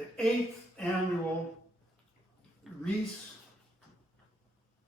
the 8th annual Reiss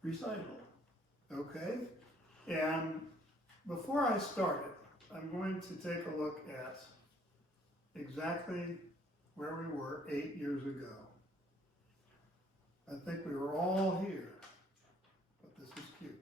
Recital, okay? And before I start it, I'm going to take a look at exactly where we were 8 years ago. I think we were all here, but this is cute.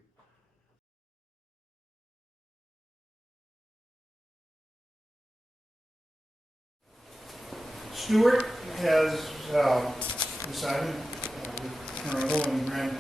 Steuart has decided, with parental and grand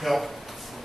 help,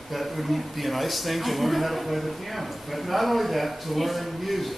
that it would be a nice thing to learn how to play the piano. But not only that, to learn music.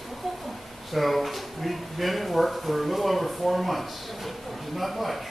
So we've been at work for a little over 4 months, which is not much.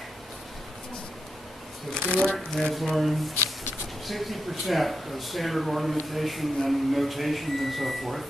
So Steuart has learned 60% of standard ornamentation and notation and so forth.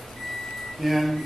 And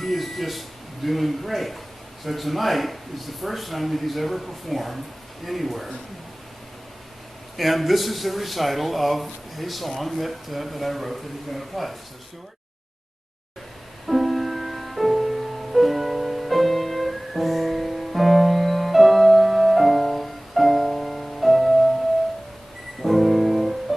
he is just doing great. So tonight is the first time that he's ever performed anywhere. And this is a recital of a song that I wrote that he's going to play. So Steuart.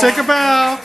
Take a bow.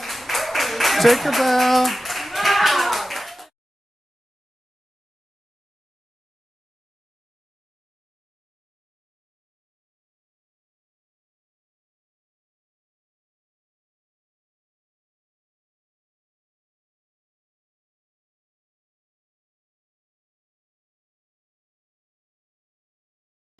Take a bow.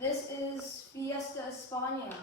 This is Fiesta España.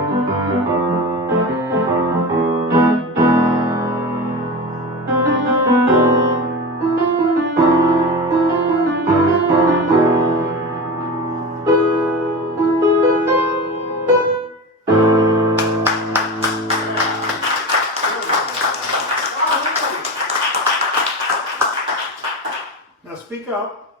Now speak up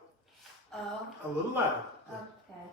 Oh, a little louder. okay.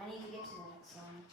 I need to get to the next song.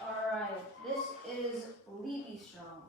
Alright, this is Leavey Strong.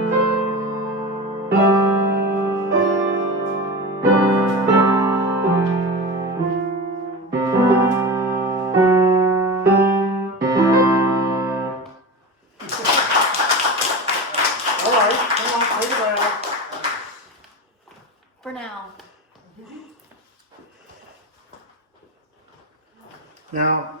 Now,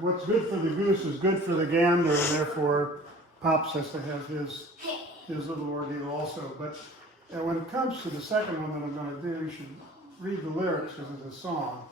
what's good for the goose is good for the gander, and therefore Pops has to have his little ordeal also. But when it comes to the second one that I'm going to do, you should read the lyrics because it's a song.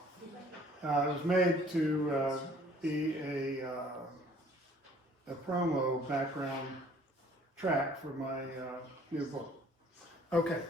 It was made to be a promo background track for my new book. Okay,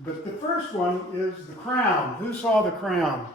but the first one is The Crown. Who saw The Crown?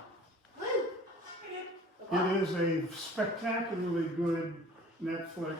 It is a spectacularly good Netflix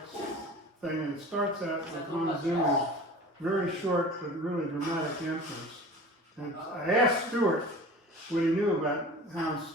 thing, and it starts out with Hans Zimmer's very short but really dramatic entrance. And I asked Steuart what he knew about Hans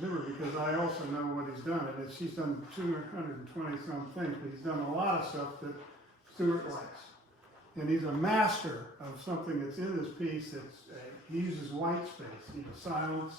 Zimmer, because I also know what he's done. And he's done 220 some things, but he's done a lot of stuff that Steuart likes. And he's a master of something that's in this piece. He uses white space, silence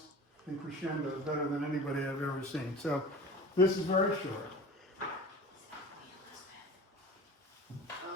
and crescendo better than anybody I've ever seen. So this is very short.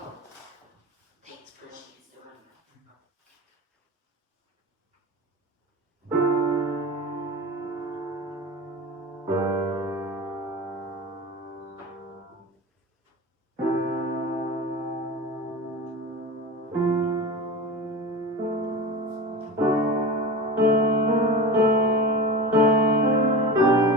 Oh, thanks for doing.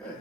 Okay.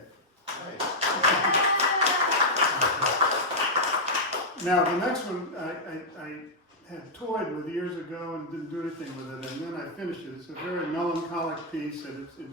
Now, the next one I had toyed with years ago and didn't do anything with it, and then I finished it. It's a very melancholic piece, and it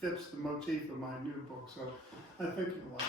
fits the motif of my new book, so I think you'll like it.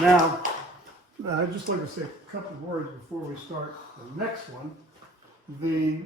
Now, I'd just like to say a couple of words before we start the next one. The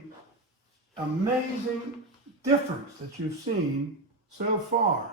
amazing difference that you've seen so far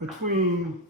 between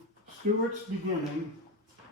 Steuart's beginning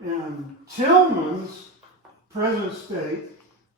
and Tilghman's present state.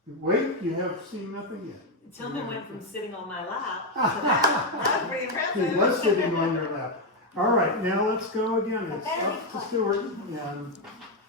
Wait, you have seen nothing yet. Tilghman went from sitting on my lap, so that was pretty impressive. He was sitting on your lap. All right, now let's go again. It's up to Steuart, and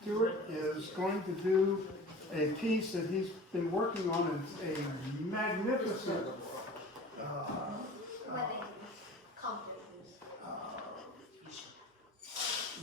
Steuart is going to do a piece that he's been working on. It's a magnificent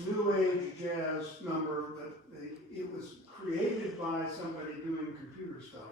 New Age jazz number that it was created by somebody doing computer stuff.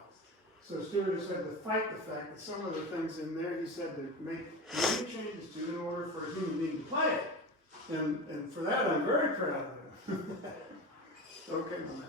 So Steuart has had to fight the fact that some of the things in there he said to make many changes to in order for a human being to play it. And for that I'm very proud of him. Okay, my man.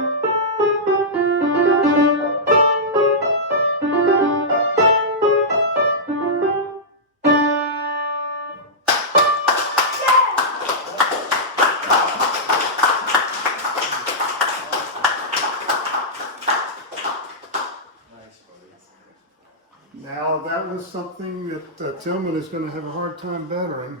Now that was something that Tilghman is going to have a hard time battering.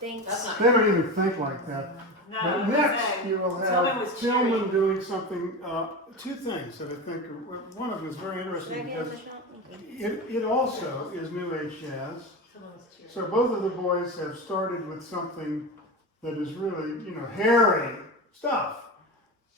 Thanks. That's They don't even think like that. No, But I'm next saying, you will Tilghman have was Tilghman cheering. doing something, two things that I think, one of them is very interesting Maybe I because should. it also is New Age jazz. Tilghman was cheering. So both of the boys have started with something that is really, hairy stuff.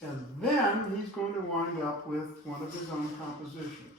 And then he's going to wind up with one of his own compositions.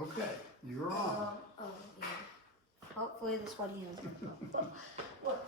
Okay, you're on. Oh, yeah. Hopefully this one he has. Look.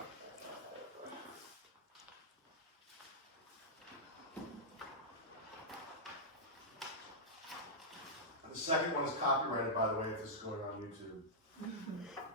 The second one is copyrighted, by the way, if this is going on YouTube.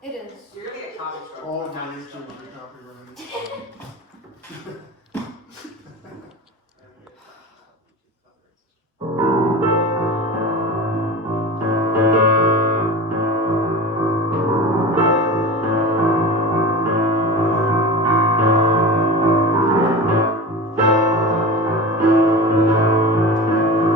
It is. You're gonna get copy struck. All of my YouTube will be copyrighted.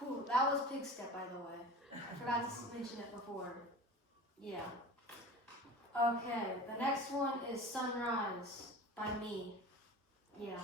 Ooh, that was pig step, by the way. I forgot to mention it before. Yeah. Okay, the next one is Sunrise by me. Yeah.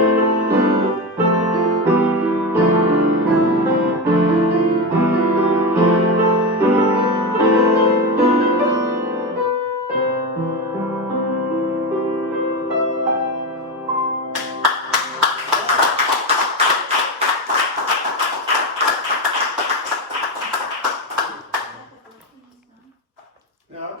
Now,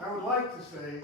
I would like to say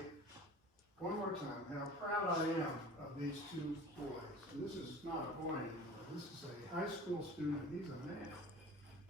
one more time how proud I am of these two boys. And this is not a boy anymore. This is a high school student. He's a man.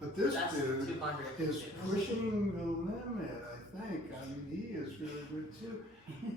But this That's dude 200. is pushing the limit, I think. I mean, he is really good too.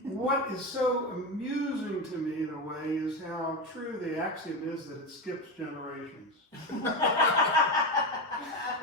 What is so amusing to me in a way is how true the axiom is that it skips generations.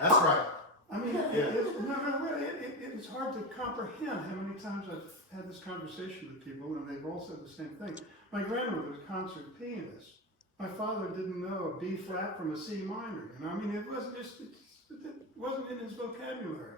That's right. I mean, it's hard to comprehend how many times I've had this conversation with people and they've all said the same thing. My grandmother was a concert pianist. My father didn't know a B flat from a C minor. And I mean, it wasn't in his vocabulary.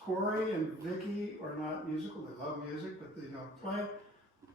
Corey and Vicky are not musical. They love music, but they don't play.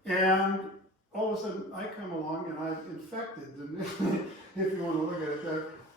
And all of a sudden, I come along and I've infected, if you want to look at it,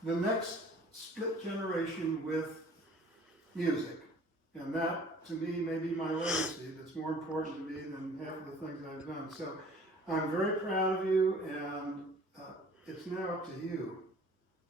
the next split generation with music. And that, to me, may be my legacy. That's more important to me than half of the things I've done. So I'm very proud of you, and it's now up to you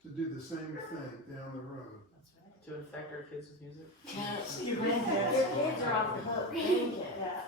to do the same thing down the road. That's right. To infect our kids with music. Yes, your kids are off the hook. Yeah.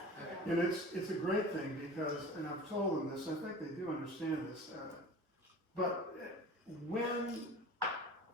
And it's a great thing because, and I've told them this, I think they do understand this, but when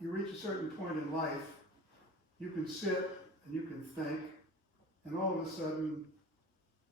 you reach a certain point in life, you can sit and you can think, and all of a sudden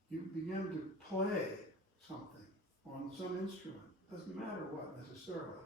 you begin to play something on some instrument. Doesn't matter what necessarily.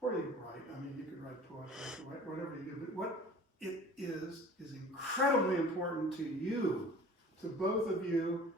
or you write. I mean, you could write poetry, whatever you do. But what it is incredibly important to you, to both of you,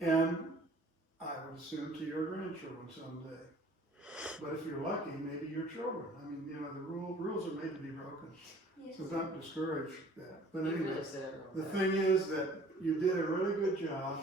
and I would assume to your grandchildren someday. But if you're lucky, maybe your children. I mean, you know, the rules are made to be broken. Yes. So don't discourage that. But You anyway, really said it the real thing is that you did a really good job,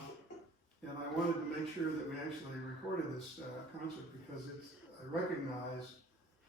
and I wanted to make sure that we actually recorded this concert because I recognize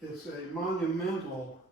it's a monumental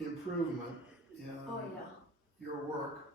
improvement in Oh yeah. your work,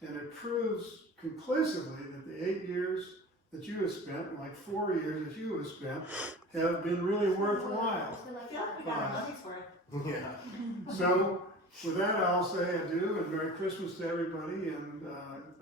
and it proves conclusively that the 8 years that you have spent, like 4 years that you have spent, have been really worthwhile. It's been like Yeah, we got our money's worth. Yeah. So, with that, I'll say adieu and Merry Christmas to everybody, and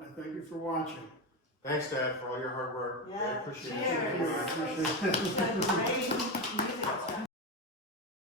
I thank you for watching. Thanks, Dad, for all your hard work. I Yeah, appreciate cheers. it. I appreciate it. That's great.